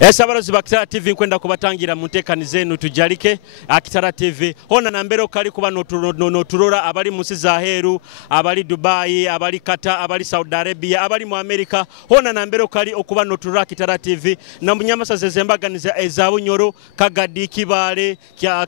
Esabarozi ba Kitara TV nkwenda kubatangira mu Entekaniza eno Tujarike Kitara TV hona na mbere okali kuba noturora abali mu za heru abali Dubai abali Qatar abali Saudi Arabia abali mu America hona na mbere okali okuba noturora Kitara TV na munyamasa zezembaganiza ezabunyoro Kagadi Kibale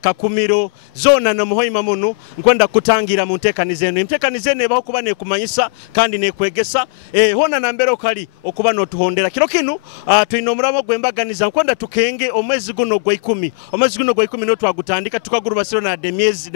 Kakumiro zona no Hoima munu nkwenda kutangira mu Entekaniza eno Entekaniza eno eba kuba ne Kumanyisa kandi ne Kwegesa hona na mbere okali okuba notuhondera kiro kinu tuino muramo gwembaganiza nkwenda tukenge omwezi guno gwa Ikumi omwezi guno gwa Ikumi no twagutandika tukagurubasiro na de miezi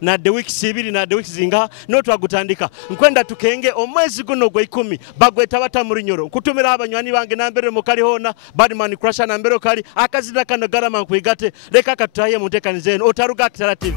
na de weeks ibiri na de weeks zinga no twagutandika nkwenda tukenge omwezi guno gwa Ikumi Bagweta Bata Omurunyoro kutumira abanywani bange nambere mukali hona badman crusher nambere kali akazina kana garama nkwigate leka katutaye mu Entekaniza eno otaruga Kitara TV.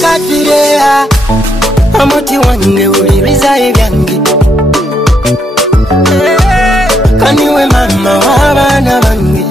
Katirea amoti wange uliriza ebyange kaniwe mama wabana bange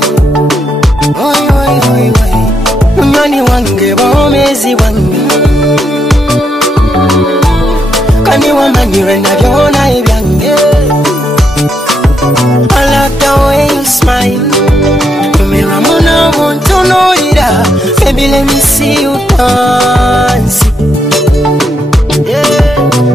oi oi oi oi munyoni wange bomezi wange kaniwe manyiwe nabyona ebyange I like the way you smile kumira muna muntu norira baby let me see you dance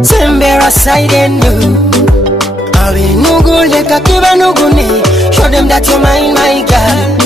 Sembera side and do Awe nugu leka kiba nugu ne Show them that you're mine my girl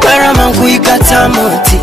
Karamanku ikata moti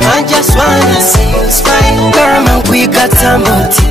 I just wanna see you smile Karamanku ikata moti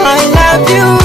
I love you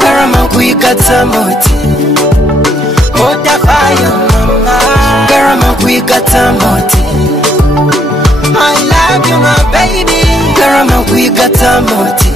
Karamanku ikata moti Ota fire mama Karamanku ikata moti I love you my baby Karamanku ikata moti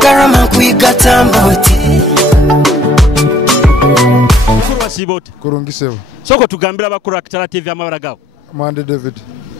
Karamanku ikata moti Mukuru Sibote Kurungisewa Soko Tugambire abakuru Kitara TV amabara gawo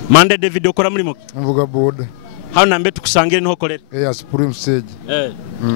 Mande David okora mulimo mvuga boda hano nambe tukusangire no kolera supreme stage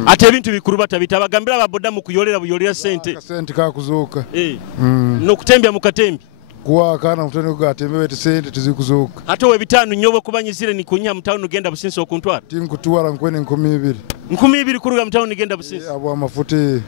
ate ebintu bikuru batabita bagambira ababoda mu kuyolera buyolera sente sente ka kuzuka no kutembya mukatembi kuwa kana mutone kugatembe wete sente tizikuzuka ate we bitanu nyobo kubanyizire ni kunya mutawunu genda businsi okuntwara tinkutwara nkwene 12 kuruga mutawunu genda businsi abo amafuti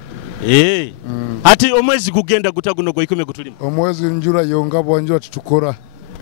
ati omwezi gugenda gutaguno gwa Ikumi gutulima omwezi njura yongabo njura tutukora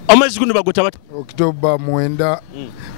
omwezi guno Bagweta Bata Oktoba mwenda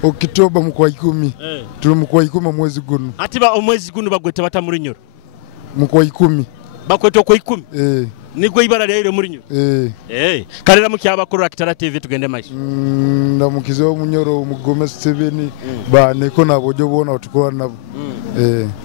Oktoba mukwa Ikumi tuli mukwa Ikumi omwezi guno ati ba omwezi guno Bagweta Bata Omurunyoro mukwa Ikumi bakweta kwa Ikumi nigwo ibara lya ile Omurunyoro kalera mukyaba kuru Kitara TV tugende maisha ndamukize Omurunyoro umugome 7 bane ko nabojo bona otukora nabo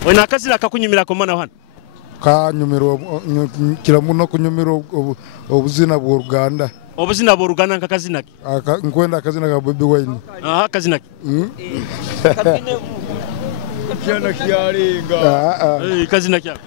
wena akazira akakunyumira ko mwana hano ka nyumiro kira muno kunyumiro obuzina bwo Uganda obuzina bwo Uganda nkakazina ki nkwenda akazina ka Baby Wine akazina ki kyana kyalinga kazina kyako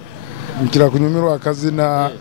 nkira kunyumiro akazina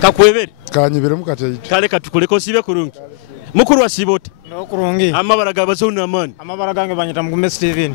kakwebere kanyibere mukataito kale katukuleko sibe kurungi mukuru Sibote no kurungi amabara gabazona amani amabara gange banyita mugume Steven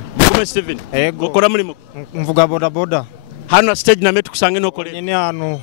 okora mulimo mvuga boda hano stage na metu kusange no kole nyine hano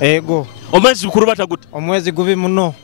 ego omwezi gukuru bataguta omwezi gubi muno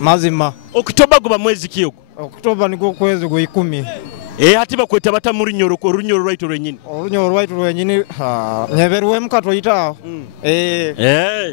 mazima Oktoba guba mwezi kiyogo Oktoba niko kwezi gwa Ikumi hati Bagweta Bata Omurunyoro ko Orunyoro rwaitu rwenyine nyeberwe mukatoyita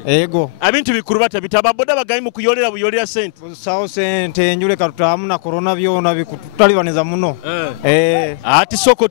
ego abintu bikuru batabita baboda bagayi mu kuyolera buyolera sente sawo sente njule katutamu na corona byona bikutalibaniza muno ati soko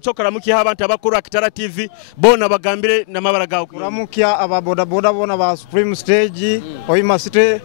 chokora muki abantu abakuru Kitara TV bona bagambire namabara gawo kuramukya ababoda bona ba supreme stage Hoima city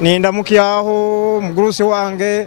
ninda mukyaho mugurusi wange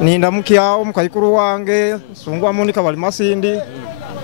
ninda mukyaho mukayikuru wange sungwa monika bali masindi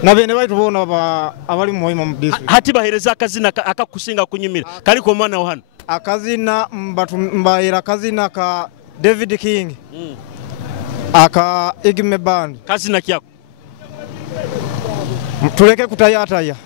nabene baitu bona abali mu Hoima mu district hati bahereza akazina akakusinga kunyumira kali ko mwana wa hano akazina mbaira akazina ka David King aka Igme band kazina kyako tuleke kutayataya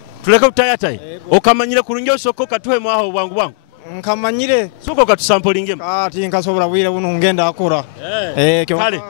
okamanyire kurungi osoko katuhe mwaho bwangu nkamanyire soko katusamplingemu ati nkasobola bwire buno ngenda akora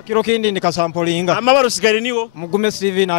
kiro kindi ndikasampolinga amabaro sigari niwo mugume Steven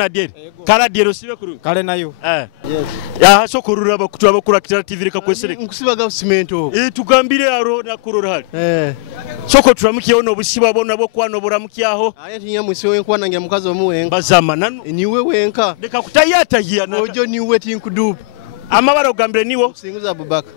Adier kala Adier osibe kuru kale nayo ya soko ruraba kutwaba kura Kitara TV reka kwesereka nkusibaga cemento tugambire aro nakurora hali soko turamukiye ono busiba bona bo kwano buramukiyaho aya tinya mwisi wenkwa nangira mukazi omuwenga bazama nanu niwe wenka reka kutayata hiya ojo niwe tinkudupa amabara Tugambire niwo singuza Abubaka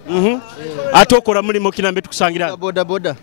atokora mulimo kinambe tukusangira boda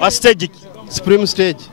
a stage supreme stage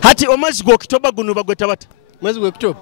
hati omwezi gwo Oktoba guno Bagweta bata mwezi gwo Oktoba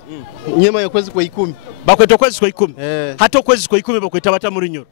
nyema yokwezi kwa 10 Bagweta kwezi kwa 10 hati okwezi kwa 10 Bagweta bata Omurunyoro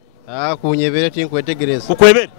kunyebere tinkwetegereza kukwebere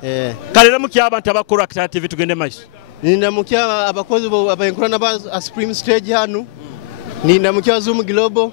kalera muki abantu abakora Kitara TV tugende maiso ninda mukia abakozi abayenkurana ba supreme stage hano ninda mukia Zoom Global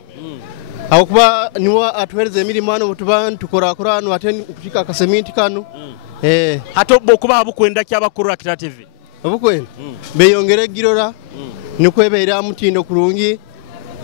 akuba niwa atwereze emirimo hano butubana tukora hano ateni kufika akaseminti kano hato bokuba abukwenda kyabakora Kitara TV abukwenda beyongere girora nikwebera mutindo kurungi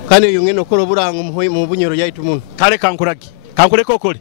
kane yonge nokoro burango mu bunyoro yaitu muno kale kankuraki kankure kokole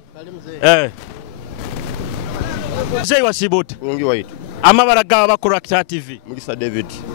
Zey wasibota kurungi waitu amabara ga bakora Kitara TV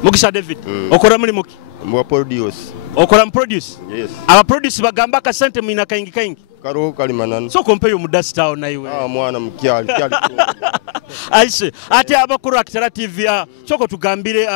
Mugisa David okora muri muki mwa produce okora produce yes aba produce bagamba ka sente mwina kaingi karo kalimanana so kompeyo mudasta na iwe mwana mkyali aise ate abakora Kitara TV choko Tugambire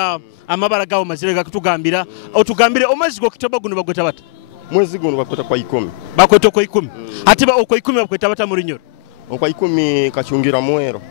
amabara gawo mazirega kutugambira otugambire omwezi gwo Oktoba guno Bagweta bata mwezi guno Bagweta kwa 10 Bagweta kwa 10 ate ba okwa 10 Bagweta bata Omurunyoro okwa 10 kachungira mwero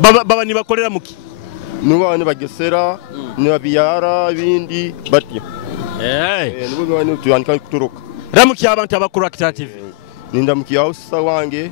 baba ni bakolera muki nuba ni bagesera ni babiyara bindi batyo nuba bani tuyanika kuturuka ramuki abantu abakora Kitara TV ninda muki hausa wange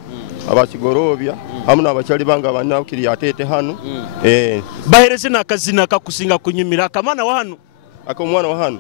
abakigorobya hamuna abachali banga bana ukiri atete hano bahereze nakazina kakusinga kunyumira kamana wa hano akomwana wa hano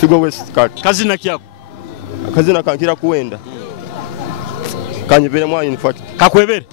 figo west card kazina kyako akazina kankira kuwenda kanyibere mwanyi nifati kakwebere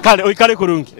kale oikale kurungi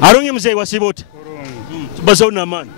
arungi mzee wasibota bazona man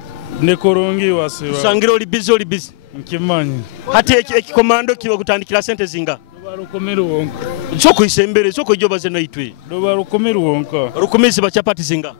ne kurungi wasiba sangira oli busy nkimanyi hati ekikomando kiba kutandikira sente zinga barukomeru wonka soko isembere soko joba ze naitwe barukomeru wonka rukomezi ba chapati zinga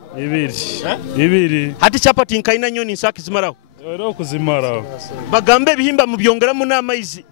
ibiri hati chapati nkaina nyoni nsaki zimaraho ero kuzimara bagambe bihimba mu byongera mu namaizi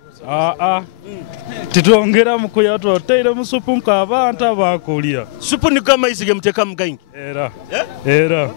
titongera mu kuyato teire mu supu nk'abantu abakulya supu ni gamaizi ge muteka mugaingi era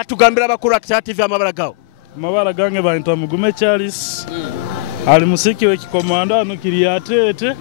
atugambira abakora Kitara TV amabara gawo amabara gange bayita Mugume Charles ali musiki w'ekikomando hano kiri atete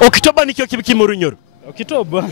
Oktoba nikyo kibiki mu Runyoro Oktoba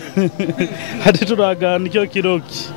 hadi turaga nikyo kiroki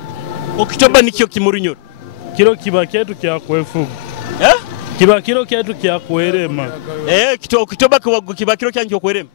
Oktoba nikyo kimu Runyoro kiro kiba ketu kya kwefuga kiba kiro ketu kya kwerema Oktoba kiba kiro kyanjye kwerema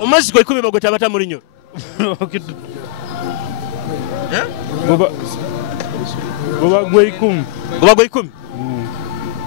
omwezi gwa 10 Bagweta bata mu Runyoro Goba gwe 10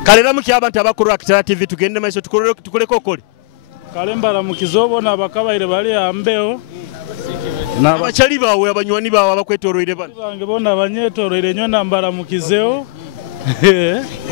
kalera muki abantu abakora Kitara TV tugende maiso tukole kokole kale mbara mukizobona abakabaire bali ambeo abachali bawe abanywani bawe abakwetoroire bana bange bona abanyetoroire nyo nambara mukizeo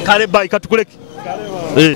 kale bai katukuleke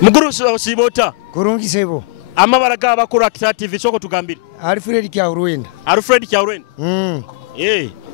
muguru sibota kurungi sebo amabara ga abakora Kitara TV soko Tugambire Alfred Kyawrwenda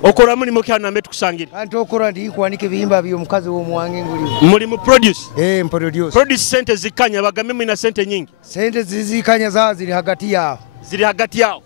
okora mulimo kyanambe tukusangira anti okora ndi kwanike bihimba byo mukazi wo muwange nguli muri mu produce produce sente zikanya bagambe mwina sente nyingi sente zizikanya za ziri hagati yao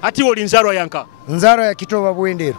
hati woli nzarwa yanka nzarwa ya Kitoba Bwendero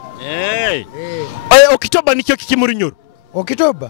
Oktoba nikyo kiki mu Runyoro Oktoba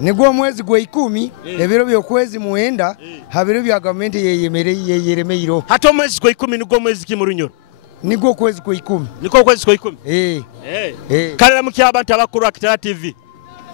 nigwo mwezi gwa 10 ebiro byokwezi muenda habiro bya government yeyeremeiro hati omwezi gwa 10 nigwo mwezi ki mu Runyoro nigwo kwezi kwa 10 niko kwezi kwa 10 kalera muki abantu abakora Kitara TV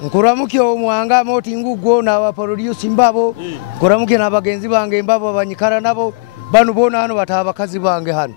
nkuramuke omwanga moti ngugwo na produce mbabo nkuramuke nabagenzi bange mbabo abanyikara nabo banu bona hano batabakazi bange hano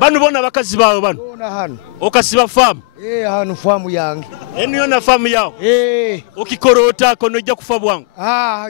banu bona bakazi bawe banu bona hano okasiba farm hano farm yange eniyo na farm yao ukikorota kono ijja kufa bwangu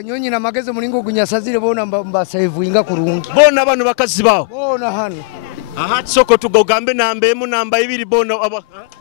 nyonyi na mageze mulingo gunyasazire bona mbasave inga kurungi bona banu bakazi bawe bona hano soko tugogambe nambemu namba 2 bona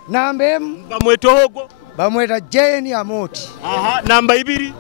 nambemu bamwetohogo bamweta Jane Amoti. Aha, namba 2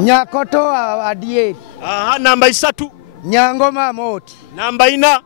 Nyakoto Adieri. Aha, namba 3 Nyangoma Amoti. namba 4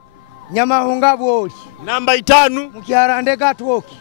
Nyamahunga Bwoli. namba 5 Mukyarande Gatwoki.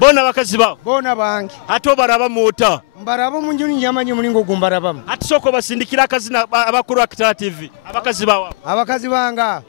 bona bakazi bawo Bona bange. Hato baraba mota Mbarabo munjuni nyamanyi mulingo gumbarabamu. ati soko basindikira akazina abakuru wa Kitara TV abakazi bawo Abakazi banga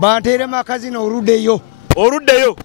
bantere makazina oruddeyo. Oruddeyo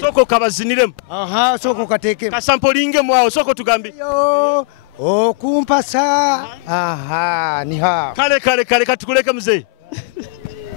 soko kabaziniremu. Aha, soko kateke kasampolinge mwawo soko tugambi yo okumpasa. Aha, ni ha kale katukuleke mzee.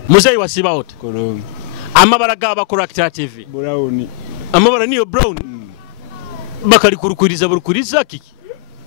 Mzee wasiba wote Kolongi amabara g'abakuru wa Kitara TV Brown amabara niyo brown bakali kurukuriza kiki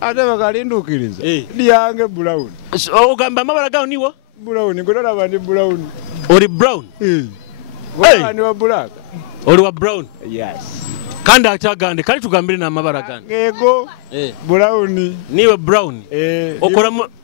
ate bakalindukiriza lyange Brown ogamba amabara gawo niwo Brown ngola bandi Brown ori brown ni wa black ori wa brown yes kandi atagande kali tugambire na amabara gande yego Brown niwe brown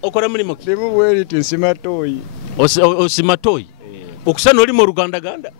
okora muri moki limu bweriti nsimatoyi osimatoyi okusana oli mu Ruganda ganda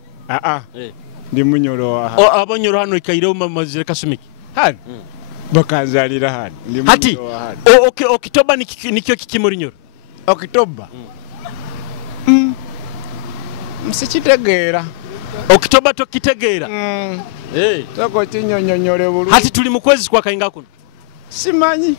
ndi munyoro abanyoro hano ikaire umamazire kasumiki hano bakanzalira hano hati okitoba nikyo kiki muri nyoro okitoba msikitegera okitoba tokitegeera toko kinyonyonyole bulu hati tuli mu kwezi kwa kainga kuno simanyi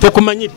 tokumanyire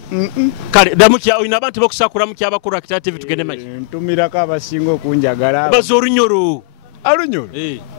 kale damukya oyina abantu bokusakura mukya abakuru Kitara TV tugende maji ntumirako abasinga okunjagala bazo Orunyoro alunyoro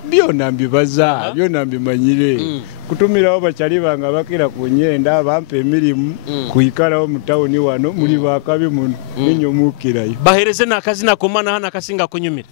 byonna mbibaza byonna mbimanyire kutumirawo bakyali banga bakira ku nyenda bampa emirimu kuyikalawo mu tawuni wano muli bakabi muno ninyomukirayo bahereze n'akazina komana hana kasinga kunyumira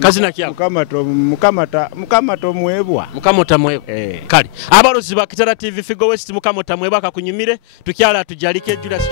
kazina kyako mukamata omwebwa mukamota mwebwa kale abalozi ba Kitara TV Figo West mukamota mwebwa akakunyumire tukyala tujalike Julius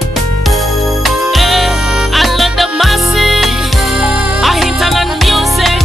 I love the mercy I hit on music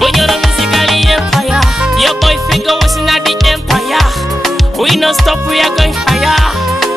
when you're a musically empire your boy Figo was in the empire we no stop we are going higher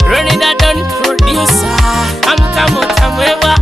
running that done producer I'm kamota mwewa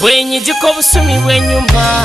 bwenye jiko busumi bwenyuma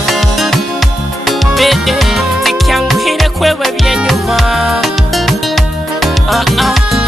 tikyanguhire kwewe byenyuma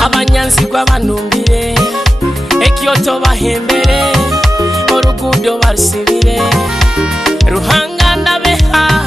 abanyanzigwa banumbire ekyoto bahembere orugudo barusibire ruhanga ndabeha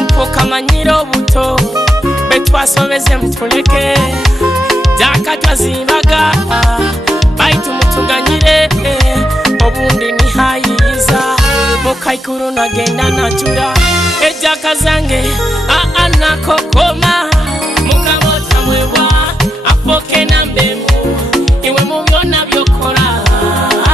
mpoka manyiro buto betwasobeze mutuleke jakatwazibaga baitu mutunganyire obundi ni hayiza mukaikuru nagenda natura ejaka zange anakokoma mukamota mwewa apoke na mbemu iwe mubyona byokora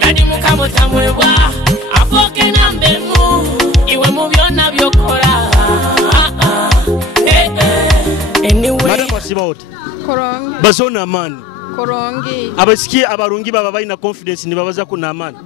dadi mukamota mwewa apoke na mbemu iwe mubyona byokora anyway madam asibawote korongi bazona amani korongi abasikie abarungi baba baina confidence ni babaza kuna amani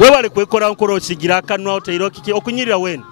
wewe kwekora nkoro osigira kanwa otero kiki okunyirira wene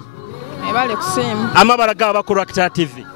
ebale kusimu amabara ga bakuru Kitara TV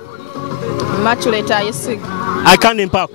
matuleta yesiga akane mpako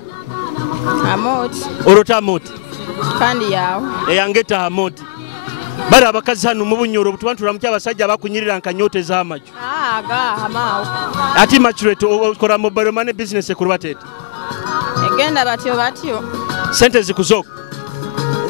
amoti orota moti kandi yawo eyangeta amoti bara abakazi hano mu Bunyoro butubantu ramukya abasajja bakunyirira nkanyote za macho aga amawo ati matuleta okora mobile money business kurubatete egenda batyo sente zikuzoko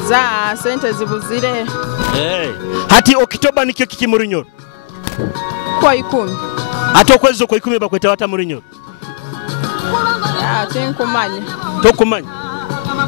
za sente zibuzire hati okitoba nikyo kiki muri Nyoro kwa Ikumi ati okwezo kwa Ikumi bakweta wata muri Nyoro tinkumanya tokumanya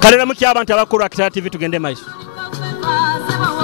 kalera mukya abantu abakuru Kitara TV tugende maiso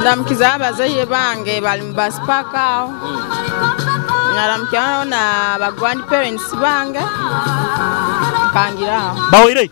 ndamukiza abazaire bange bali mbaspaka naramukya na bagwandi parents bange kangira bawire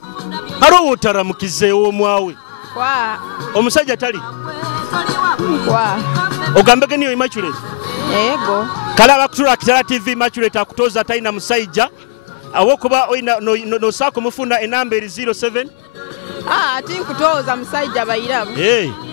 haro utaramukize wo mwawe kwa omusajja tali kwa ogambege niyo Immaculate yego kala bakutula Kitara TV Immaculate akutoza taina musajja awokuba no sako mufuna enamba 07 tinkutoza musajja bayirabu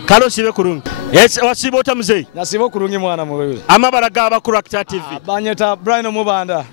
kalo sibe kurungi wasibota muzei nasibo kurungi mwana muwewe amabara ga bakuru Kitara TV banyeta Brian Omubanda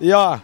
ya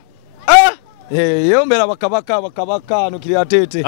yombera bakabaka nukiri atete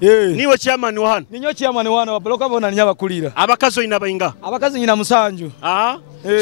Niwe chairman wa hano. Ninyo chairman wano wabaloka bona ninya bakulira. Abakazo ina bayinga. Abakazi nyina musanju.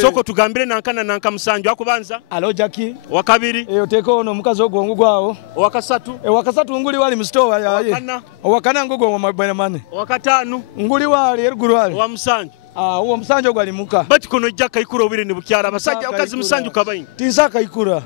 Soko tugambire nanka musanju akubanza. Alo Jackie. Wakabiri. Oteka ono mukazi ogwo gwawo. Wakasatu. Wakasatu nguli wali mu store yaye. Wakana ngogwo mu mabana mane. Wakatanu. Nguli wali eruguru wali. Wa musanju. Uwo musanju gwali muka. Bati kono jaka ikura obire ni bukyara basajja okazi musanju kabayinga. Tinsaka ikura.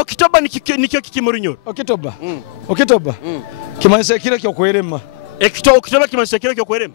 Okitoba nikyo kikimurunyoro. Okitoba. Kimanyisa kile kyo kwerema. Okitoba kimanyisa kile kyo kwerema.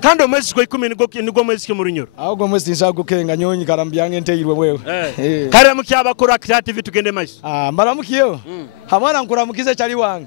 Kandi omwezi kwa 10 nigo mwezi kimurunyoro. Ahubwo mwezi tinsago kenga nyonyi karambyange nteyirwe wewe. Kare mukyaba kora creative tugende maiso. Mbaramukiyo. Hamwana nkuramukize cyali wange.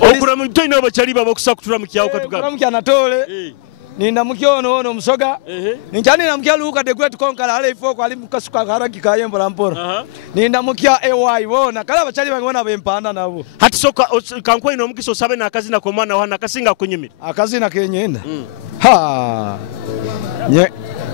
Okura mu toyina abachali babo kusakutura mukyawo katugaba. Okura mukya natole. Ninda mukyono ono musoga. Ninjani na mukya luka de great konkala ale ifo kwa ali mukasuka haraki kayembora mpora. Ninda mukya AY wona kala abachali bange bona bempanda nabo. Hati soka kankwa ino mukiso sabe na akazi na komana wana kasinga kunyimira. Akazi na kenyenda. Ha.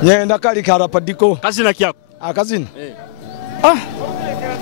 Nyenda kali karapadiko. Kazi na kyako. Akazi.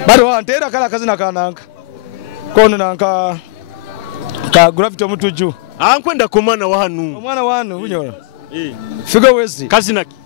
Bado wantera kala kazi na kananka. Kono nanka ka gravity mutuju. Ankwenda kumana wa hanu. Omwana wanu unyora. Figo wezi. Kazi naki.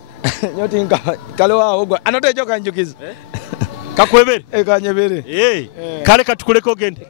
Nyoti nka kalewa ogwa. Anote joka njukiza. Kakwebere. Kanyebere. Kale katukuleko gende.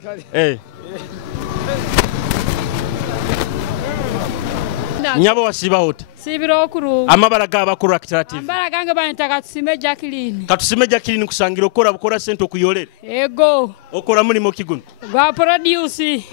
Nyabo wasiba hota. Sibiro okuru. Amabara gaba kuru Kitara TV. Amabara gange banitaka tusime Jacqueline. Katusime Jacqueline kusangira okora sente okuyolera. Ego. Okora muri mo kiguno. Gwa produce.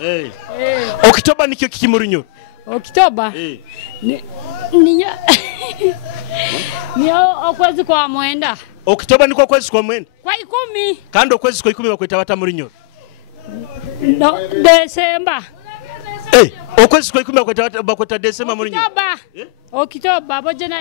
Okitoba nikyo kikimurunyoro. Okitoba. Ninya. Niyo okwezi kwa mwenda. Okitoba niko kwezi kwa mwenda. Kwa 10. Kandi okwezi kwa 10 bakweta bata murunyoro. No, December. Okwezi kwa 10 bakweta December murunyoro. Okitoba bojena.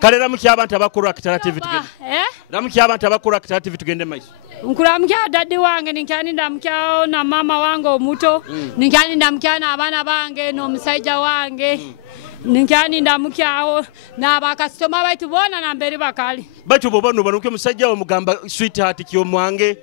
Kale ramukya abantu abakuru Kitara TV tugende. Ramukya abantu abakuru Kitara TV tugende maiso. Nkuramukya dadi wange ninkani ndamukya na mama wange omuto. Ninkani ndamukya na abana bange no musajja wange. Ninkani ndamukyawo n'abakasitoma baitu bona na mbere bakali. Baitu bobano banuke musajja wo mugamba sweetheart kiyo mwange.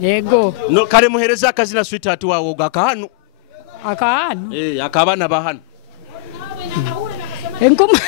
Yego. No kale muhereza akazi na sweetheart wawo gakahanu. Akahanu. Akabana bahanu. Enkuma.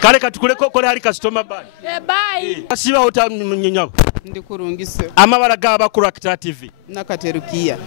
Kale katukuleko kole hari customer bye. Bye. Asiba hota nyanyabo. Ndikurungise. Amabara gaba kuru Kitara TV. Nakaterukia.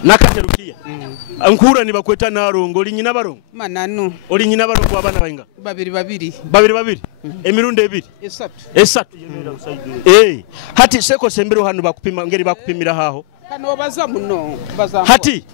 Nkura ni bakweta narongo oli nyina barongo. Mananu. Oli nyina barongo abana bayinga. Babiri. Emirundo ebiri. Esatu. Hati seko sembero hanu bakupima ngeri bakupimira haho. Kano baza muno. Hati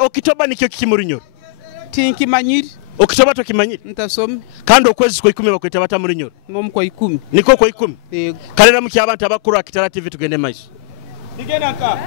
okitoba nikyo kikimurunyoro. Tinkimanyiri. Okitoba to kimanyiri. Ntasome. Kandi okwezi kwa 10 bakweta bata murunyoro. Ngomu kwa 10. Niko kwa 10. Yego. Kalera mukya abantu abakuru Kitara TV tugende maiso. Nigenaka.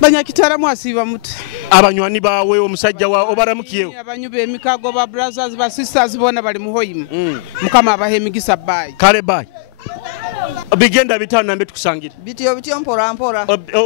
Banyakitara mwasiba muti. Abanywani bawe omusajja wa obaramukiyewo. Abanyube emikago ba brothers ba sisters bona bali mu Hoima. Mukama abahemigisa bayi. Kale bayi. Bigenda bitano nambe tukusangira. Bitiyo mpora.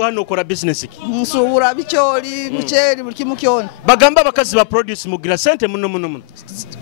Hano okora business ki. Nsubura bicholi, mucheri buli mukyona. Bagamba bakazi ba produce mugira sente muno.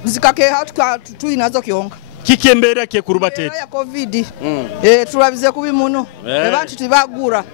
Zikake hatu tuinazo kyonka. Kikembera ke kurubatete. Ya COVID. Turabize kubi muno. Abantu tibagura.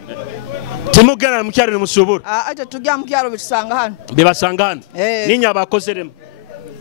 Timugana mukyaro ne musubura. Ate tujya mukyaro bitusanga hano. Bebasanga hano. Ninya abakozeremu.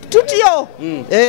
Tutiyo.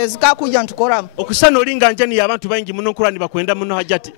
Zikakuja ntukoramu. Okusana olinganja ni abantu bayingi muno nkurani bakwenda muno hajati.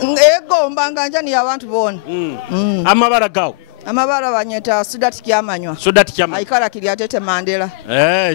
Ego mbanganja ni abantu bona. Amabara gawo. Amabara banyeta sudati kyamanywa. Aikara kiliatete Mandela.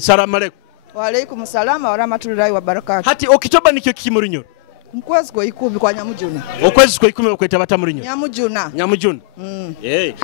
Salamu alaykum. Wa alaykum salama wa rahmatullahi wa barakatuh. Hati okitoba nikyo kikimurunyoro. Mkwezi kwa 10 kwa Nyamujuna. Okwezi kwa 10 bakweta bata murunyoro. Nyamujuna.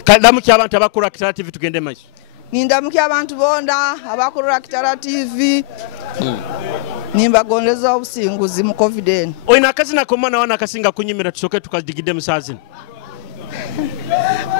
Kadamuki abantu abakuru Kitara TV tugende maiso. Nindamuki abantu bonda abakuru Kitara TV. Nimbagondeza obusinguzi mu COVID. Oina akazi nakomana wana akasinga kunyimira tusoke tukadigide musazini.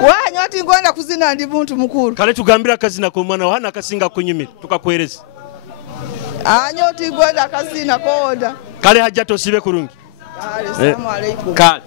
Wanyo ati ngwenda kuzina ndi muntu mukuru. Kale tugambira akazi nakomana wana akasinga kunyimira tukakwereza. Anyo ati ngwenda akazi nakonda. Kale hajato sibe kurungi. Assalamu alaykum. Kale.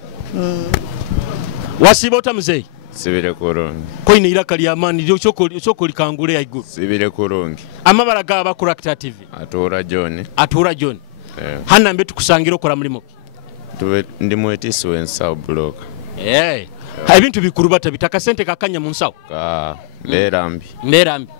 Wasiba otamuzei. Sibire kurungi. Koine iraka lya mani lyo choko likangule ya iguru. Sibire kurungi. Amabara gaba kuru Kitara TV. Atura John. Hana mbe tukusangira okora mulimo. Ndi mwetisi wensa block. Ebintu bikuru bata bitaka sente kakanya mu nsawo. Mberambi. Mberambi.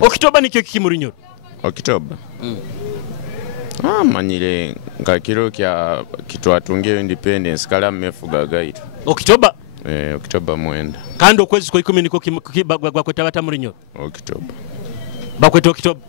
Okitoba nikyo kiki mu Runyoro? Okitoba. Manyire nga kiro kya kitwatunge independence kala mmefuga gaito. Okitoba? Okitoba mwenda. Kandi okwezi kwa 10 niko Bagweta bata mu Runyoro? Okitoba. Bakweta Okitoba?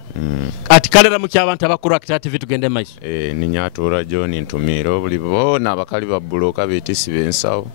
Ati kalera mu ky'abantu abakuru Kitara TV tugende maiso. Ni nyatura John ntumiro buli bona abakali ba buloka betisi bensawo.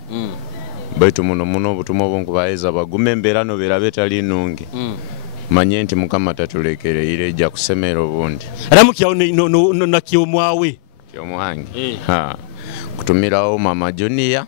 Baitu muno obutumo bonku baeza bagume embeera no beera betali nungi. Manye nti Mukama tatulekereire ejja kusemera obundi. Ramukyawo na kyomwawe. Kyomwange. Kutumirawo Mama Junior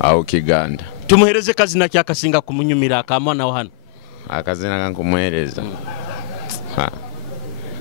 au Kiganda. Tumuhereze kazina kyakasinga kumunyumira akamwana wa hano. Akazina kankumuhereza.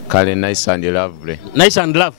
Kale nice and lovely. Nice and love.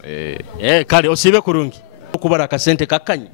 Kale osibe kurungi. Okubara akasente kakanya.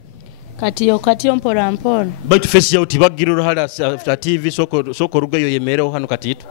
Katiyo mpora mpora. Baitu face ya utibagiro hala after TV soko rugayo yemereho hano katitu.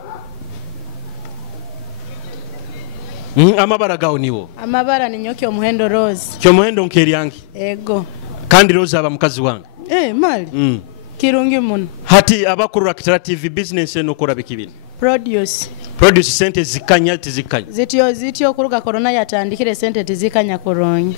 Amabara gawo niwo. Amabara ni nyoki omuhendo rose. Kyo muhendo nkeri yangi. Ego. Kandi rose aba mukazi wange. Mali. Kirungi muno. Hati abakuru Kitara TV business eno kora bikibini. Produce sente zikanya tizikanya. Zityo kuruga corona yatandikire sente tizikanya kurongi.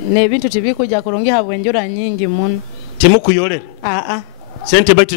Ne bintu tibikuja kurongi habwenjura nyingi muno. Timukuyolera. Sente baitu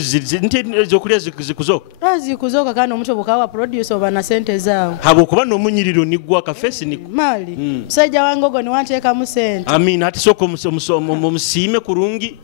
zokulya zikuzoka. Zikuzoka kandi omuntu bukawa produce obana sente zao. Habo kuba no munyiriro nigwa ka face ni mali. Saija wangogo ni wanteka mu sente. Amina ati soko musime kurungi.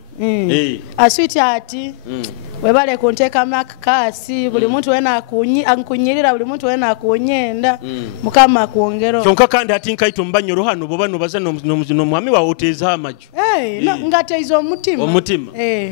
Aswiti ati webale kunteka makasi buli muntu wena akunyirira buli muntu wena akunyenda Mukama kuongero kyonka kandi ati nkaito mbanyoro hano bo bano baza no mwami wa hoteza amaju ngate izo omutima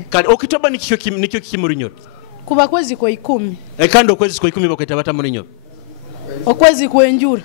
kandi Okitoba nikyo kiki mu Runyoro kuba kwezi ko 10 kandi okwezi ko 10 Bagweta bata mu Runyoro okwezi kwenjura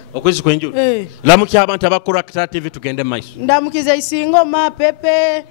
lamuki abantu abakora Kitara TV tugende maiso ndamukiza isingo mapepe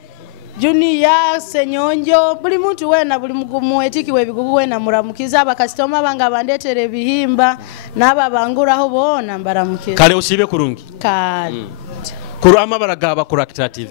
Junior senyonjo buli muntu wena buli mugumu etiki webigugu wena muramukiza abakastoma banga bandetere bihimba naba banguraho bona mbaramukiza kale usibe kurungi kale kuru amabara gaba kura Kitara TV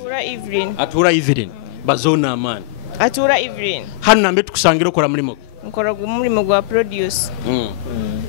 atura Evelyn bazona amani atura Evelyn hano nambe tukusangira okora mulimo nkora mulimo gwa produce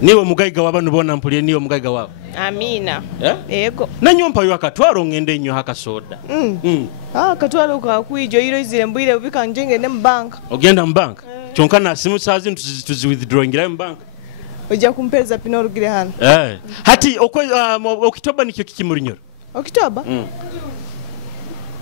niwe mugayiga wabanu bona mpulie niwe mugayiga wabo amina yego nanyompa yo akatwaro ngende nyo hakasoda katwaro kwa kwijo iro izire mbwire ubika njenge ne mbanka ogenda mbanka kyonka na simu sazi tuzi withdrawing ira mbanka ojja kumpeza pinorugire hano hati Okitoba nikyo kiki mu Runyoro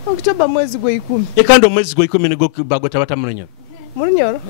Okitoba mwezi gwa 10 ekando mwezi gwa 10 nigo Bagweta bata mu Runyoro mu Runyoro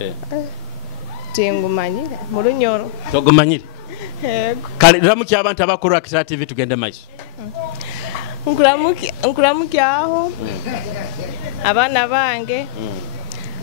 Tengumanyire mu Runyoro togumanyire yego kale ramuki abantu abakuru Kitara TV tugende maiso nkuramuki aho abana bange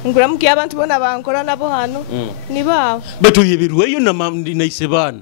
nkuramuki abantu bona bankora nabo hano ni bawo betu yebirweyo na isebana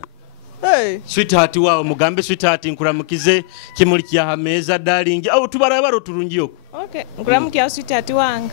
sweetheart wawe mugambe sweetheart nkuramukize kimuli kya hameza darling au tubarabaro turungiyo nkuramuki aho sweetheart wange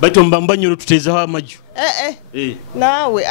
betu mbambanyoro tutezaho amaju nawe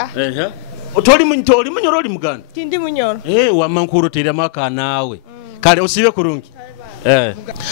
Otoli munyoro oli muganda tindi munyoro wamankuru tera maka nawe kale osibe kurungi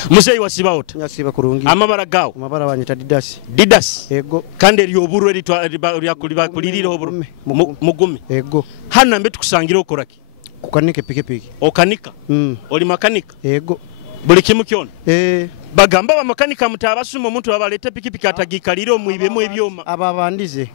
muzeyi wasiba ota nyasiba kurungi amabara gawo amabara banyita didas yego kandi eryoburu lya kulirira oburu mugume yego hana mbe tukusangira okoraki kukanike pikipiki okanika oli makanika yego buli kimu kyona bagamba ba makanika mutabasuma omuntu abalete pikipiki atagikalira omwibemu ebyoma ababandize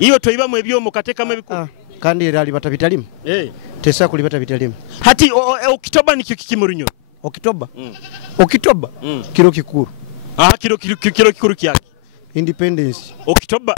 iyo toiba mu ebyomo katekamu ebikulu kandi erali batabitalimu tesa kuli batabitalimu hati Okitoba nikyo kiki mu Runyoro Okitoba kiro kikuru kiro kikuru kyaki independence Okitoba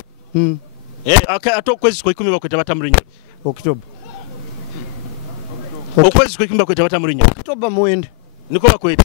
ato kwezi kwa 10 Bagweta bata mu Runyoro Okitoba okwezi kwa 10 Bagweta bata mu Runyoro Okitoba mwende niko bakwete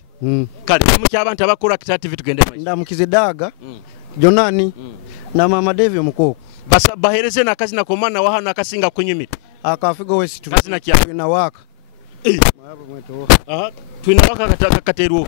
kale muki abantu abakora Kitara TV tugende maiso ndamukize daga Jonani na Mama Devi omukoko basa bahereze na kazi na komana wa hano akasinga kunyumira akafigo wesi kazi na kya na waka twina waka katerwo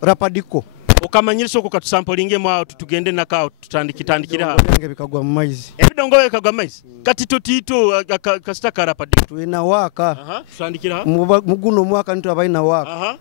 rapadiko okamanyiriso ko katusampolinge mwa tugende naka tutandikira ha nge bikagwa mu maizi ebidongo bikagwa maizi kati totito kasitaka rapadiko twina waka tutandikira ha muguno mwaka ntu abaina waka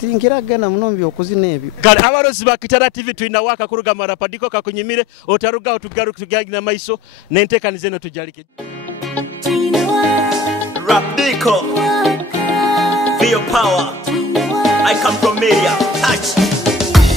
tinkiragenda munombi okuzina ebyo kale abarozi ba Kitara TV tulina waka kuruga marapadiko kakunyimire otaruga otugarukugagina maiso n'entekaniza eno tujalike Rapdiko Feel power I come from media touch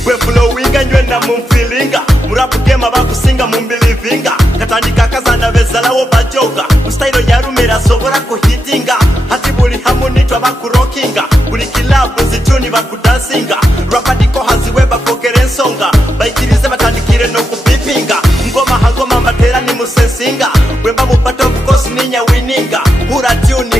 we flowinga nywena mumfilinga murapu gema bakusinga mumbelivinga katandika kazana bezalawo bajoga ustailo yarumera sobora kuhitinga hati buli hamuni twa bakurokinga buli kilabu zituni bakudansinga Rapdiko haziwe bafokere nsonga baikirize batandikire no kupipinga ngoma hangoma matera ni musensinga wemba mupato kukosi ninya wininga hura tuni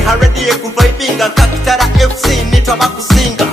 haredi kuvibinga Kitara FC nitwa bakusinga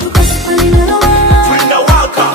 Twina waka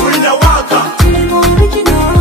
Twina waka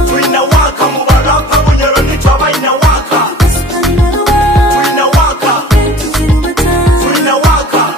Twina waka mubarapa bunyoro nitwa baina waka Twina waka Twina waka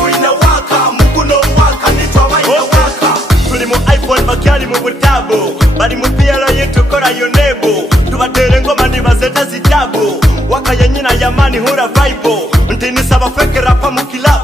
Twina waka mukuno waka nitwa baina waka Tuli mu iPhone bakyali mu butabo bali mu piano yetu kora yonebo tubatere ngoma nibazeta zitabo waka yenyina yamani hura vibe ntini saba fake rapa mu club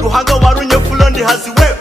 ruhanga warunye fulondi haziwe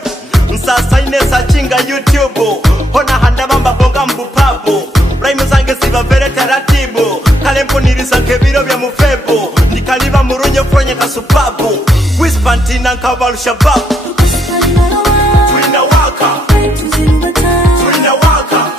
nsasa inesa chinga YouTube hona handa bamba bonga mbupabo rhyme zange ziba vere taratibu kalempo nirisa kebiro bya mufebo nikaliba murunye fronye kasupabu wispantina nkabalu shabab Twina waka Twina waka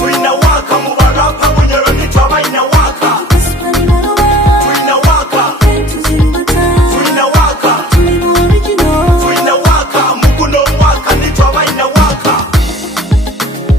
Twina waka mubarapa bunyoro nitwa baina waka Twina waka Twina waka Twina waka mukuno waka nitwa baina waka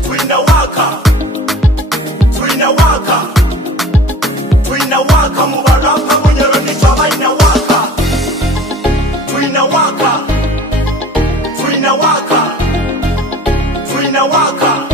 Twina waka Twina waka Twina waka mubarapa bunyoro nitwa baina waka Twina waka Twina waka Twina waka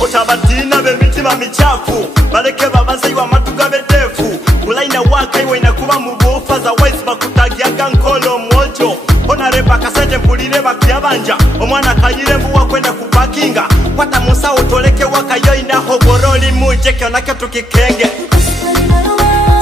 Otabatina bemitima michafu baleke babazaiwa matuga bedefu ulaina waka iwe inakuba mubufa za wise bakutagiaga nkolo mwojo ona reba kasete mpulire bakyabanja omwana kayire mbuwa kwenda kupakinga kwata musa utoleke waka yo inaho boroli muje kyonake tukikenge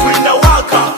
Twina waka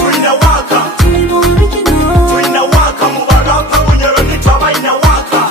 Twina waka Twina waka mubarapa bunyoro nitwa baina waka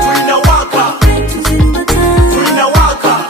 Twina waka Twina waka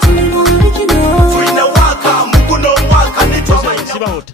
Twina waka mukuno waka nitwa baina sibahota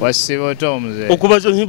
wasiboto mzee okubazo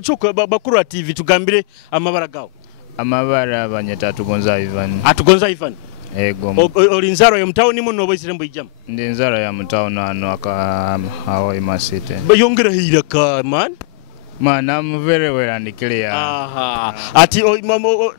choko bakuru TV tugambire amabara gawo amabara abanyeta tugonza Ivan atugonza Ivan ego olinzaro ya mtaoni muno obisirembo ijam ndi nzaro ya mtaoni ano aka Hoima city bayongera hiraka man I'm very well and clear aha ati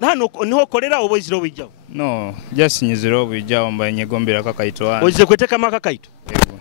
hano niho kolera obisiro wijao no just nyiziro wijao mba nyegombera kakaito ana oze kweteka maka kaito ego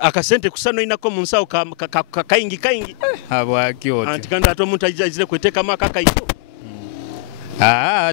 akasente kusano inako munsao kaingi abo kyote antikanda ato muntu ajizire kweteka maka kaito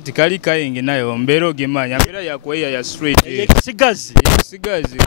tikali kaingi nayo mbero gemanya mbera yakweya ya street sigazi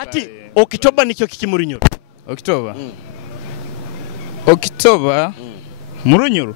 ati Oktoba nikyo kikimurunyoro Oktoba murunyoro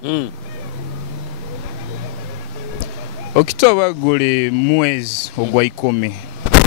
Oktoba guli mwezi ogwa Ikumi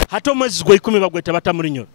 hato mwezi gwa Ikumi bagweta bata murunyoro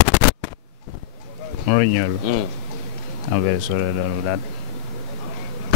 I'm very sorry about that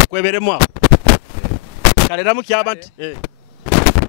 kwebere mwa kalera mu kyabantu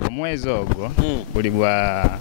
omwezi ogwo buli bwa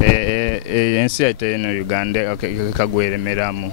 ensi yate no Uganda kagweremeramu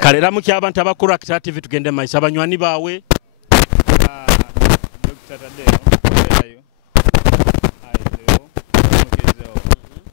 kalera mu kyabantu abakuru Kitara TV tugende maisa abanywani bawe Dr. Tadeo ayo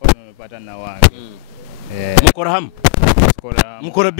ono pata na wange mukora hamu mukora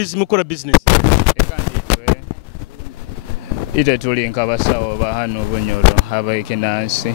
business ite Tuli nkabasawo bahano bunyoro abayikenansi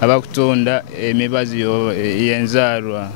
abakutunda emibazi yenzarwa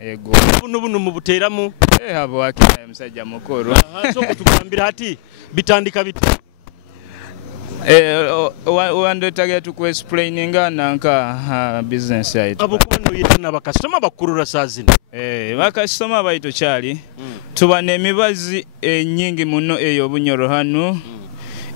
ego bunu mubuteramu abo akina musajja mukoro so kutugambira hati bitandika biti wande tage to explaininga nanka business yaitu abo kono yitana bakastoma bakurura sazina bakastoma baito chali tuba nemibazi nyingi muno eyo bunyoro hano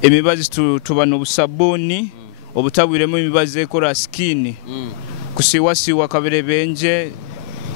emibazi tuba n'obusabuni obutabwiremu emibazi ekora skin kusiwasiwa kabere benje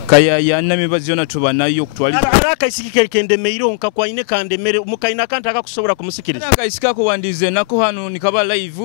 kaya namibazi yona tuba nayo kutwaliza araka isikike kende meiro nka kwa ine kande mere mukaina kanta akakusobora kumusikiriza araka isika ko wandize nako hano nikaba live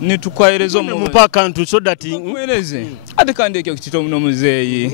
ni tukwaerezo mu mupaka ntu so that mweleze ate kande kyo kitito muno muzeyi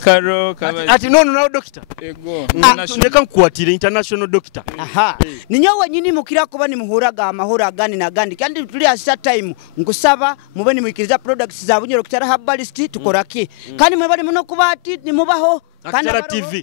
karo kaba ati no na doctor ego ndeka nkuwatire international doctor aha ninyo wenyini mukira kuba ni muhuraga amahura gani na gandi kandi tuli asita time nkusaba mubeni mukiriza products za Bunyoro Kitara Herbalist tukoraki kandi mwebali muno kubati ni mubaho Kitara TV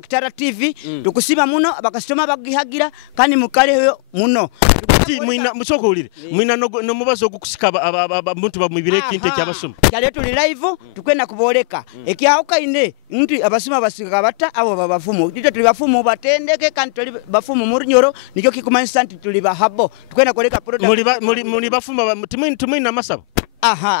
Kitara TV tukusima muno abakastoma bagihagira kandi mukaleyo muno ati mwina musokolire mwina no mubazo okukusika abantu bamubire kinte kyabasoma kyale tuli live tukwenda kuboleka ekyahuka ine nti abasoma basika bata abo babafumu dito tuli bafumu batendeke kandi tuli bafumu Omurunyoro nikyo Kumanyisa tuli bahabo tukwenda koleka product muri bafumu tumini na masabo aha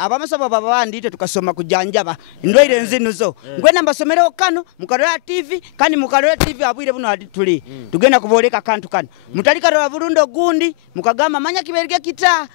abamasabo babandite tukasoma kujanjaba ndwaire nzinuzo ngwena mbasomero kano mukarora TV kandi mukarora TV abwire buno ati tuli tugenda kuboleka kantu kano mutalika ro burundo gundi mukagama manya kiberge kita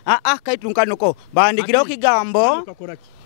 kaitunkano bandikira kigambo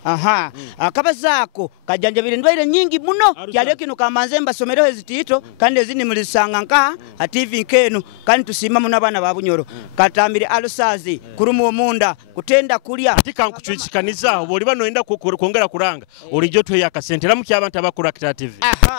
aha akabazako kajanjabire ndwaire nyingi muno kyale kino kamanze mbasomero ezitito kandi ezini mulisanga nka TV nkenu kandi tusima muno abana ba Bunyoro katambire alusazi kurumu omunda kutenda kulya atika nkuchikaniza oboli bano enda kongera kuranga olijo twe yakasentera mu kyabanta bakura Kitara TV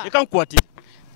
eka nkuwatira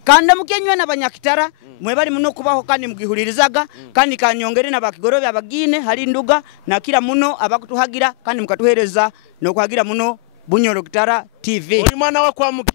kanda mukenywa na banyakitara mwebali muno kubaho kandi mugihulirizaga kandi kanyongere na bakigorobe abagine hari nduga na kila muno abakutuhagira kandi mukatuhereza no kuhagira muno Bunyoro Kitara TV oli mwana wa kwa mugi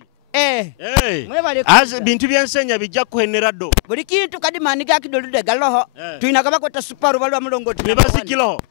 mwebali az bintu byensenya bijja kuhenera do buli kintu kadi maniga kidolude galoho tuina kabakota super balwa mulongoti nebazi kiloho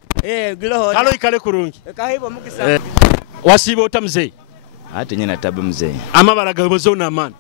giloho kalo ikale kurungi kahibo mukisa wasibo tamze ate nyina tabu mzee amabara gabozo na man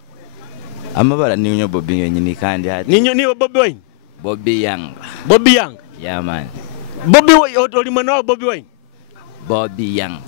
amabara ninyo Bobby yenyini kandi ati ninyo niyo Bobby Wine Bobby Young yeah man Bobby oli mwana wa Bobby Wine Bobby Young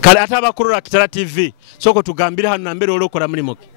kale atabakurura Kitara TV soko tugambire hano nambere olokora muri moki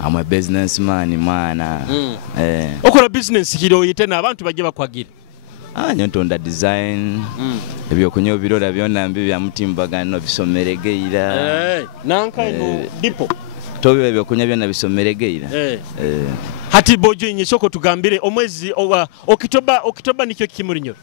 I'm a businessman mana okora business kiro yite na abantu baje bakwagira nyotonda design ebyo kunyo birora byonambi bya mutimbagano bisomeregeira nanka ino dipo tobe ebyo kunya byona bisomeregeira hati bojo inye soko tugambire omwezi Oktoba nikyo Omurunyoro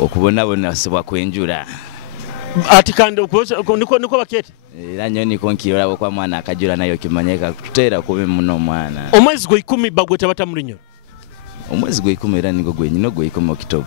okubona bona sebwa kwenjura ati kandi niko bakete era nyo niko nkirabo kwa mwana akajura nayo kimanyeka tutera kube muno mwana omwezi gwa 10 Bagweta bata Omurunyoro omwezi gwa 10 era niko gwenyino gwa 10 Oktoba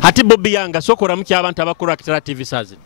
hati Bobby Yanga sokora mukya abantu abakora Kitara TV sazi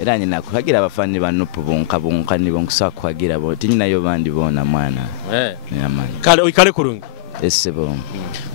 era nyina kuhagira abafani banupu bonka nibo nkusa kuhagira bo tinyina yo bandi bona mwana man kale oikale kurungi esebo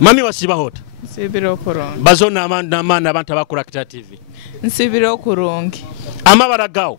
mami wasiba hota nsibiro kurungi bazona amana abantu abakora Kitara TV nsibiro kurungi amabara gawo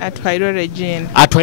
atwaire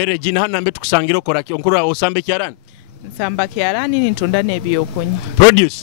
Regina hana mbe tukusangira okora onkura osambe kyarani nsamba kyarani nintunda nebyokunywa produce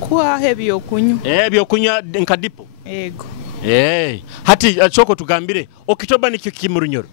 kwa hebyokunywa ebyokunywa nkadipo ego hati choko tugambire Oktoba nikyo Omurunyoro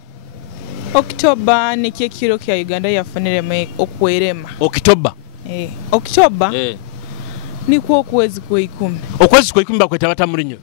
Oktoba nikyo kiro kya Uganda yafunire okwerema Oktoba Oktoba nikwo okwezi kwa 10 okwezi kwa 10 bakweta bata Omurunyoro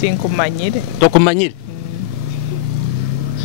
tinkumanyire tokumanyire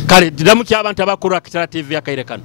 kale ndamukya abantu abakura Kitara TV yakairekana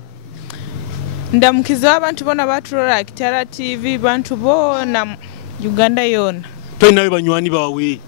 ndamukiza abantu bona baturora Kitara TV bantu bona Uganda yona toinawe banywani bawe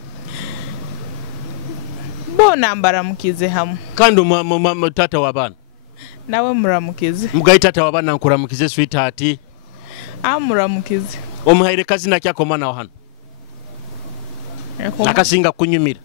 bona mbaramukize hamu kandi tata wabana nawe muramukize mugayi tata wabana nkuramukize sweetheart amuramukize omuhaire kazina kyako mwana wa hano akasinga kunyumira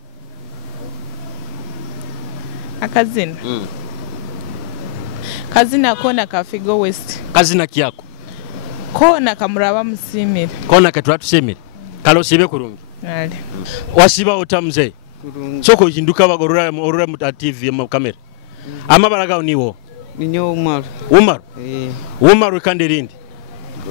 akazina kazina kona kafigo west kazina kyako kona kamuraba musimire kona ketwa tusimire kalo sibe kurungi wasiba otamze soko jinduka bagorora mu TV mu kamera amabara gawo niwo ninyo Umaru kandi rindi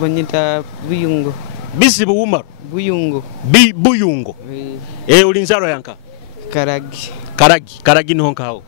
banyita Buyungo bisibu Umaru Buyungo Buyungo ulinzaro yanka Karagi niho nkaho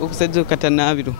okusadzo katanabiro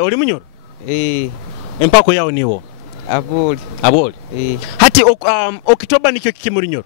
oli Munyoro empako yawo niwo aboli hati Oktoba nikyo Omurunyoro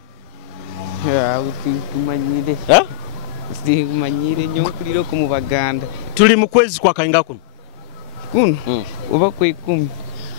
kumanyire Simanyire nyo mpulira ko mu Baganda. Tuli mu kwezi kwa kainga kuno. Kuno? Oba ku Ikumi.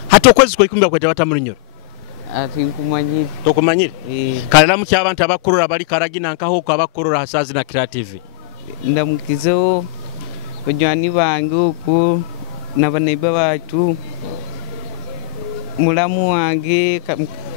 Hata okwezi kwa Ikumi bakweta bata Omurunyoro. Ati nkumanyire. Tokumanyire? Kalera mu ky'abantu abakurura bali karagina nkaho ko abakurura hasazi na Kira TV. Ndamukizo bajwani bange uko n'abaneiba batu. Mulamu wange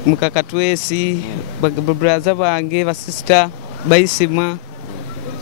mukakatwesi babraza bange basista bayisima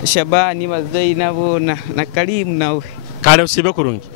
Shabani bazaina bona na Karimu nawe. Kale usibe kurungi.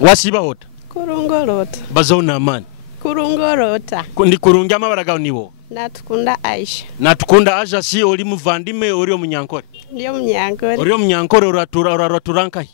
Wasiba hota. Kurungorota. Bazona amani. Kurungorota. Ndi kurungi amabara gawo niwo. Natukunda Aisha. Natukunda Aisha si oli muvandime oli omunyankore. Ndiyo munyankore. Oli omunyankore oraturankai.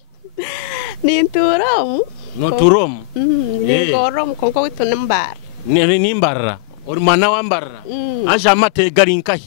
Ni nturomu. No turomu. Ni ngoromu konko witu nimbara. Ni mbara. Oli mwana wa mbara. Aisha amate garinkai.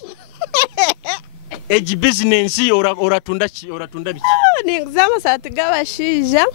Eji business oratunda biki. Ni ngzama satugaba shija.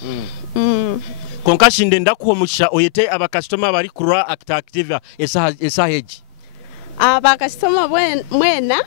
Konka shinde ndakuhomusha oyete abakastoma bari kura active esa heji. Abakastoma mwena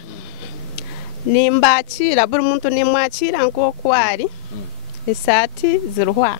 nimbachira buri muntu nimwachira nko kwari. Isati ziruhwa.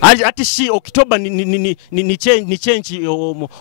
Ati si Oktoba ni change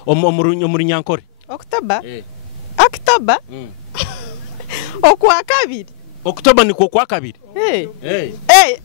Omurunyankore. Oktoba? Oktoba? Okwa kabiri. Oktoba ni kwa kabiri. Hey. Hey. Hey.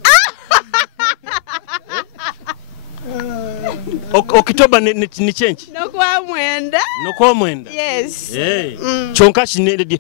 Oktoba ni change. No kwa mwenda. No kwa mwenda. Yes. Hey. Chonka shine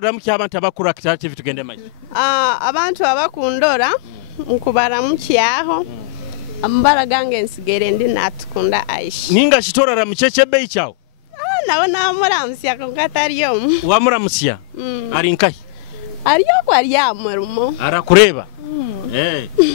ramukya abantu abakura Kitara TV tugende maji. Abantu abakundora nkubara mukyaho. Ambara gange nsigere ndi natukunda Aisha. Ninga shitora ramucheche bei chao. Nawe namuramusya konkatariyo. Wamuramusya. Ari nkai. Ariyo kwa ryamurumo. Arakureba.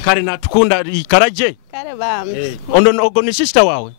Kare natukunda ikaraje. Kare bambi. Ogo ni sister wawe.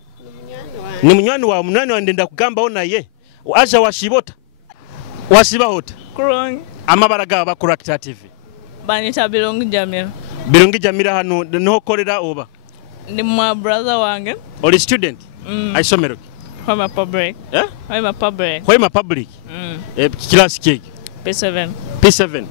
Ni munywani wawe munani wandenda kugamba ona ye. Aja washibota. Wasiba hota. Kurungi. Amabara ga bakura Kitara TV. Banita Birungi Jamira. Birungi Jamira hano no korera oba. Ni mwa brother wange. Oli student. Aisomero. Hoima public. Hoima public. Hoima public. Class K. P7. P7.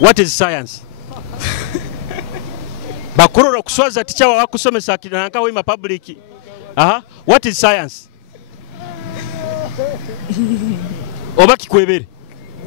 What is science? Bakurora kuswaza teacher wa kusomesa kinanka Hoima public. What is science? Oba kikwebere.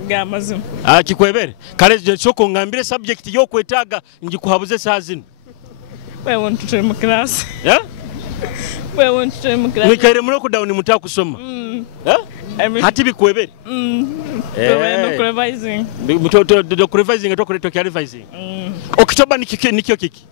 Gamazu. Kikwebere. Kale choko ngambire subject yo kwetaga ngikuhabuze sazino. We want to try class. We want to try class. Mwikaire muno down mutaka kusoma. Hati bikwebere. No revising. Do revising to revising. Oktoba nikyo kiki.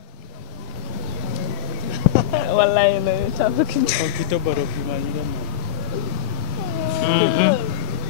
Wallahi no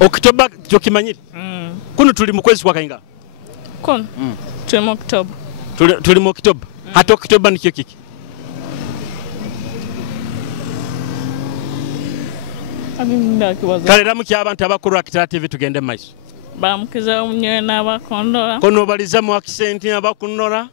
Oktoba Oktoba jokimanyire. Kuno tuli mu kwezi kwa kainga. Kuno. Tuli mu Oktoba. Tuli mu Oktoba. Hata Oktoba nikyo kiki. Kale ramukya abantu abakuru Kitara TV tugende maiso. Bamukiza Omurunyoro n'abakondora. Kono baliza mu accent abakunora.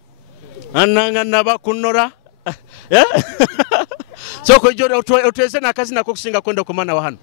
Ananga nabakunora. So ko joro otweze nakazi nako kusinga kwenda ku mana wa hano.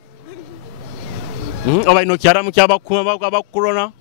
Oba ino kyaramu abakurona.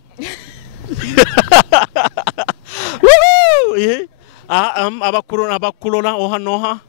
Abakurona ohanoha.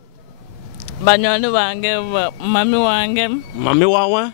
Banywani bange mami wange. Mami wawe.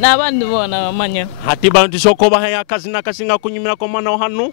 N'abandi bona bamanya. Hati bantu soko bahaya akazi nakasinga kunyumira ko mana wa hano.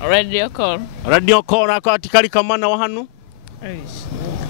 Radio call. Radio call akatikali kamana wa hano.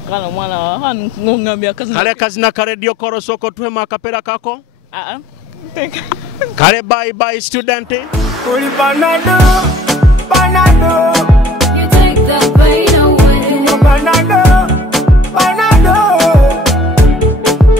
Kana mwana wa hano ngambia akazi. Kale kazi na radio call soko tuhema akapera kako. Kale bye student. Uli panado. You take the pain away. Panado.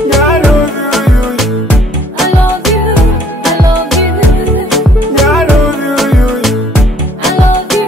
Yeah, I love you. I love you. Yeah, I love you. I love you.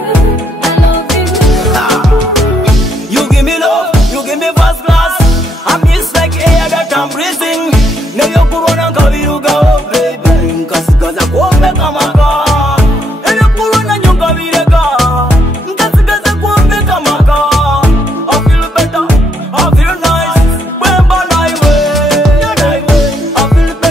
You give me love, you give me first class. I miss like air that I'm breathing. Now you're corona kaviruga, baby. Cause I won't make a maka. And you're corona nyunga virega.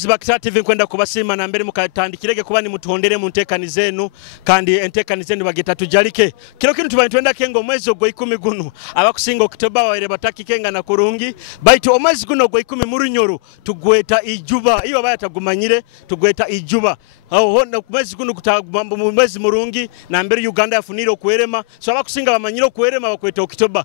bakozi ba Kitara TV kwenda kubasima na mbere mukatandikirege kuba ni mutuhondere mu ntekaniza zenu kandi entekaniza zenu bageta Tujarike kiro kintu tubanye twenda kengo Omwezi Ogwe 10 guno abakusinga Oktoba waere bataki kenga na kurungi baitu Omwezi guno Ogwe 10 Omurunyoro tugweta ijuba iyo bayatagumanyire tugweta ijuba aho na Omwezi guno kutagamba mu mwezi murungi na mbere Uganda yafunira okwerema so abakusinga bamanyire okwerema bakweta Oktoba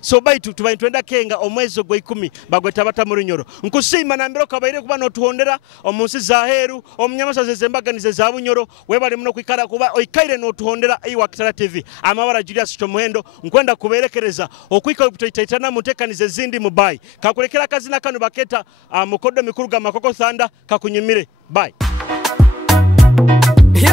so baitu tubanye twenda kenga Omwezi Ogwe 10 bagweta Bata Omurunyoro nkusima na mbere kabaire kuba no tuhondera omunsi zaheru omunyamasa zezembaganize za bunyoro webale muno kwikara kuba oikaire no tuhondera iwa Kitara TV amabara Julius Chomuhendo nkwenda kuberekereza okwika kutoitaitana mutekanize zindi mubai kakulekera kazina kanu baketa mukodo mikuru ga makoko thanda kakunyumire bye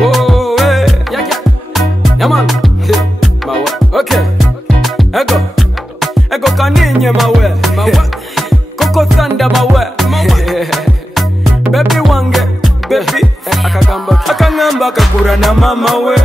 oh yeah man mawe okay ego kaninye mawe koko thanda mawe baby wange baby akangamba kakura na mama we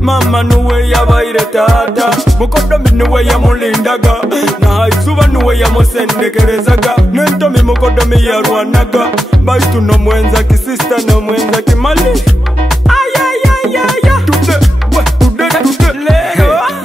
mama nuwe yabaire tata mukodo minuwe yamulindaga na izuba nuwe yamusendekerezaga nentomi mukodo yarwanaga baitu no mwenza kisista no mwenza kimali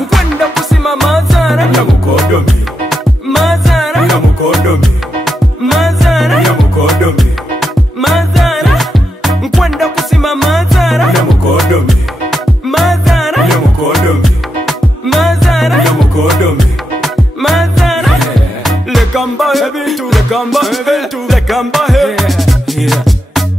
kwenda kusima mazara na mukodomi mazara na mukodomi mazara na mukodomi mazara nkwenda kusima mazara na mukodomi mazara na mukodomi mazara na mukodomi mazara lekamba ebintu lekamba ebintu lekamba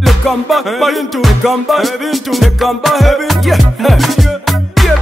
lekamba ebintu lekamba ebintu lekamba ebintu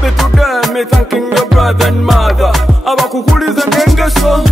Baby today me thanking your brother and mother abakukuliza nengeso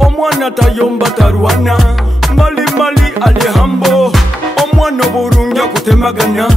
omwana tayomba tarwana mali alihambo omwana burunja kutemagana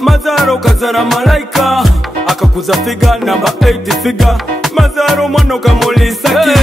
mazaro kazara malaika akakuza figa number 8 figa mazaro mwana kamulisaki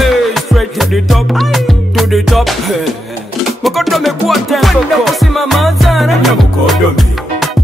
straight to the top mukodo mekuwa tempo kwenda kusima mazara na mukodomi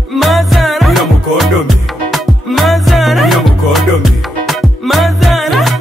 mazara na mukodomi mazara na mukodomi mazara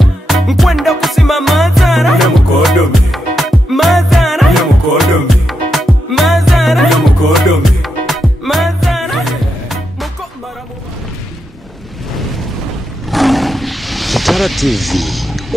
nkwenda kusima mazara na mukodomi mazara na mukodomi mazara na mukodomi mazara Kitara TV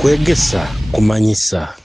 Kwegesa Kumanyisa.